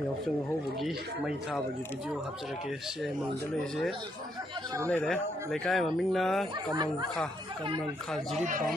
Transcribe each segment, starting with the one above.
yausung hobagi mai thabagi video hapjarake se mangda leje sile re lekai mamingna kamangkha jiri bam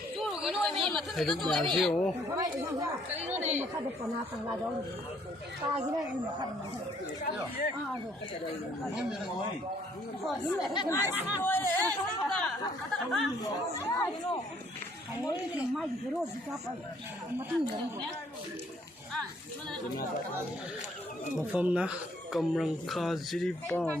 mafamna kamrangkha jiri bam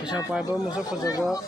Bisa paiba masa fajaba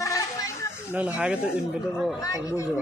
nang haga to inbeda bo agbujo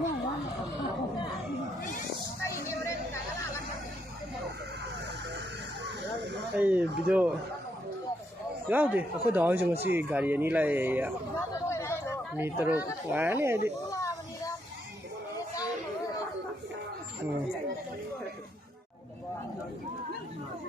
ai video yaudi aku daw jeng si gari ani lai ya ni tero wani adi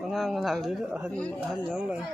ngang lang dito han yang lang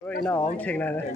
Ôi nó ổn chuyện này đấy.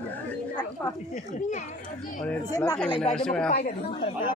Ôi lớp chuyện này xem nào.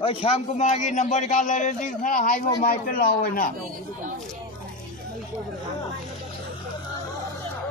Ôi Sham Kumar की number का ले रही खड़ा high वो mic पे लाओ ना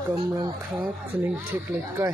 Kamrangkha kuning thik lekai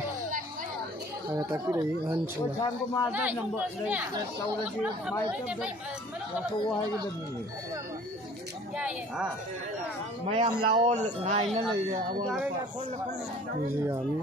ada tapi dari hancur Sham Kumar का नंबर ले लाओ रही माइक पे रखो वो है किधर नहीं हाँ मैं हम लाओ नाई ना ले जाए अब ini kami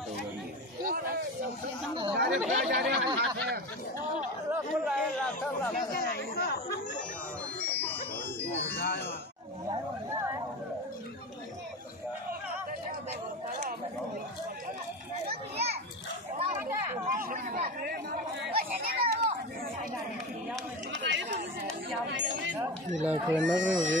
nilai kelemar lagi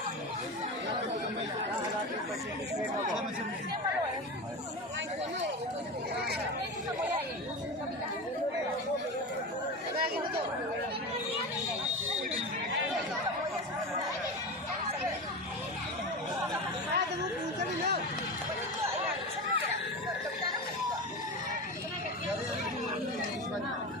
Bye.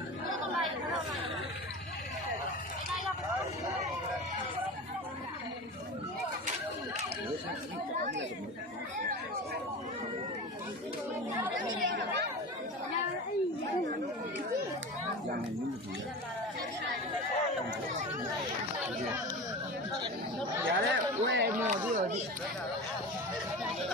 Dạ đấy, quê em mua chứ rồi.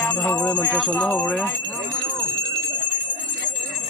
Sonda hore mantra sonda hore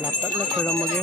laptop na khoiramage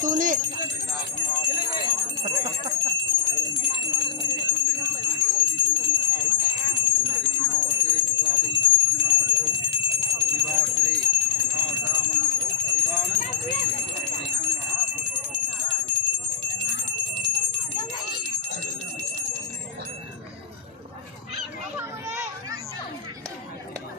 tuni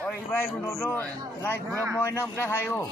Ôi bay của nó đôi lại vừa mỗi năm cái hay không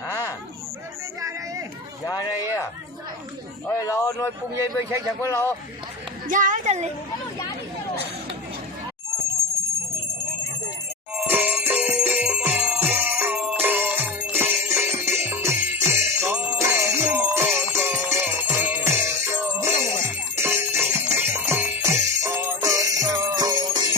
à ra đây à ơi lo nuôi cung dây bên xe chẳng có lo ra đó chân liền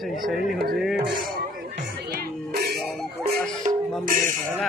Isay hujik mamne sana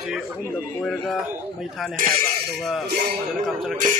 ꯁꯤ ꯑꯍꯨꯝꯗ ꯀꯣꯏꯔꯒ ꯃꯩ ꯊꯥꯅꯤ ꯍꯥꯏꯕ ꯑꯗꯨꯒ ꯐꯖꯅ ꯀꯥꯞꯆꯔꯛꯀꯦ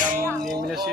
ꯌꯥꯝ ꯌꯦꯡꯃꯤꯟꯅꯁꯤ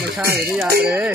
ꯃꯩꯁꯥꯒꯤꯗꯤ ꯌꯥꯗ꯭ꯔꯦ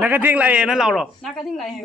Nakating lại nó lào rồi. Nakating lại hả?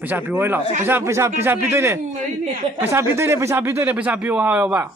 Pesa piu ấy lào. Pesa piu tôi này. Pesa piu hao ba.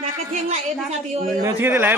Nakating lại pesa piu. Nè thiên lại.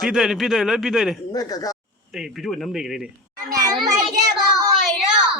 Piu tôi lấy piu tôi này. Ê piu tôi nắm đi cái này.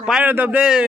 Bay rồi tập đi.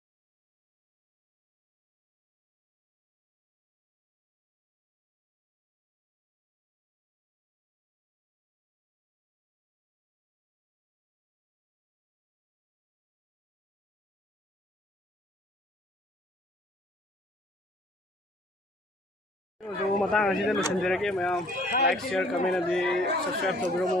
So matang asida loisinjirage mayam like share comment adi subscribe tobiramo.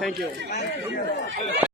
Thank you.